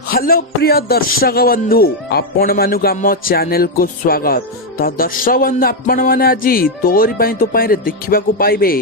Hello प्रिय दर्शक बंधु आपण मानक आम चैनल को स्वागत। तो दर्शक बंधु आपण मैंने आज तोरी तो देखा पाइबे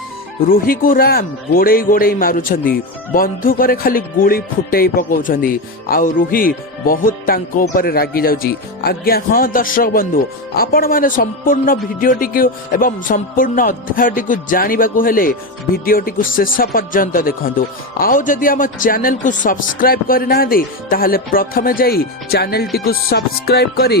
रुही को राम गोड़े गोड़े मारुछंदी बंधुक खाली गुली फुटे पकाउछंदी आउ रुही बहुत तांको ऊपर रागी जाउची। आज्ञा हाँ दर्शक बंधु आपण माने संपूर्ण भिडियोटी को एवं संपूर्ण अध्यायटी को जानिबा को हेले भिडियोटी को शेष पर्यंत देखंतु। आउ जदि आम चैनल को सब्सक्राइब करना ताहले प्रथमे जाई चैनल टी को सब्सक्राइब करी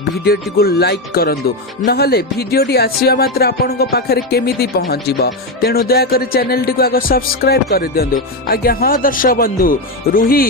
भिडियोटी को लाइक करंतु नहले भिडियोटी आसीबा मात्र आपनक पाखरे केमिति पहुंचीबो तेणु दयाकोरी चैनल टी को आगे सब्सक्राइब कर दिंतु। आज्ञा हाँ दर्शक बंधु रुही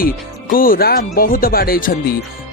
को राम बहुत बाड़े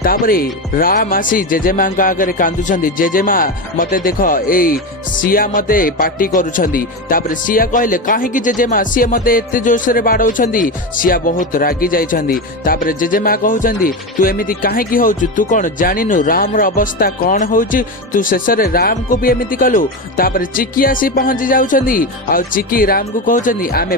तापरे राम आसी जेजेमा आगे कांदुछंदी जेजेमा मते देख ए सिया मते पार्टी करुछंदी। तापरे सिया कहले काहेकि जेजेमा सिया मते एते जोशरे बाड़ौछंदी सिया बहुत रागी जाइछंदी। तापरे जेजेमा कहउछंदी तू एमिति काहेकि होउछु तू कोन जानिनु राम रो अवस्था कोन होउची तू शेषरे राम को भी एमिति कलु। तापरे चिकी आसी पहुंची जाउछंदी आ चिकी राम को कहउछंदी आमे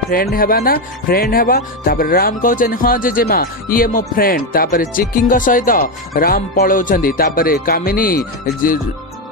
फ्रेंड हेबा ना फ्रेंड हेबा। तापरे राम कहउछंदी हां जेजेमा ये मो फ्रेंड। तापरे चिकिंग सहित राम पळौछंदी। तापरे कामिनी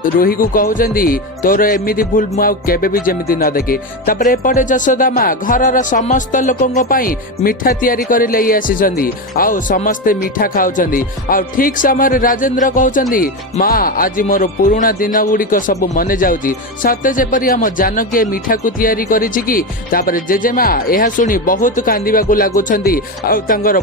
रोही को कहउछंदी तोर एमिति भूल मु केबे भी जेमिति न देखे। तापरे एपटे जशोदा माँ घरर समस्त लोकंग पई मिठा तयारी करि लई आसीछंदी आउ समस्ते मिठा खाउछंदी। आउ ठीक समय राजेंद्र कहउछंदी माँ आज मोर पुराना दिन गुड़िक सब मने जाउची सते जेपरि हम जानकी मिठा को तयारी करिछि कि। तापरे जेजेमा एहा सुनी बहुत कांदिबा को लागुछंदी आउ तांगर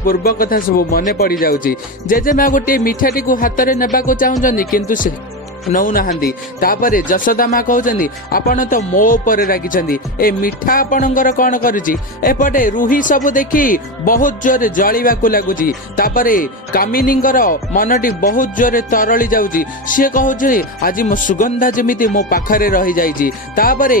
पूर्व कथा सब मने पड़ी जाउची। जेजेमा गोटे मिठाटी को हातरे नेबा को चाहुछंदी किंतु से नौ नहांदी। तापरे जशोदा माँ कहउछंदी आपण तो मो ऊपर रागिछंदी ए मिठा आपणकर कोन करिछि। एपटे रुही सब देखी बहुत जोरे जळिबा को लागुची। तापरे कामिनींगर मनटी बहुत जोरे तरळी जाउची से कहउछि आज मो सुगंधा जेमिति मो पाखरे रही जाइछि। तापरे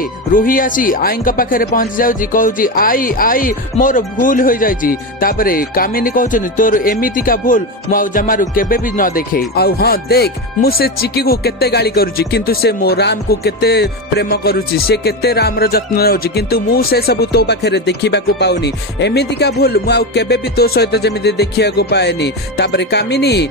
रुही आसी आईंक पाखरे पहुंची जाउची कहउछि आई आई मोर भूल होई जाइछि। तापरे कामिनी कहउछनि तोर एमितिका भूल मो जमारू केबे भी न देखे। आउ हां देख मु से चिकी को केते गाली करूची किंतु से मो राम को केते प्रेम करूची से केते राम रो जत्न नउची किंतु मु से सब तो पाखरे देखिबा को पाउनी एमितिका भूल मु आ केबे भी तो सहित जेमिति देखिया को पाएनी। तापरे कामिनी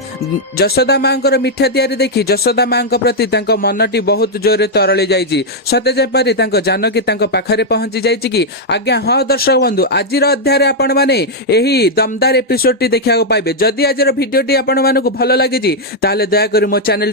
जशोदा मांकर मिठा तयारी देखि जशोदा मांक प्रति तांको मनटी बहुत जोरे तरळी जाइछि सते जेपरि तांको जानकी तांको पाखरे पहुंची जाइछि कि। आज्ञा हाँ दर्शक बंधु आजिर अध्याय रे आपण माने एही दमदार एपिसोड टी देखिया को पाइबे। जदि आजिर भिडियोटी आपण मानको भलो लागिछि ताले दया करी मो चैनल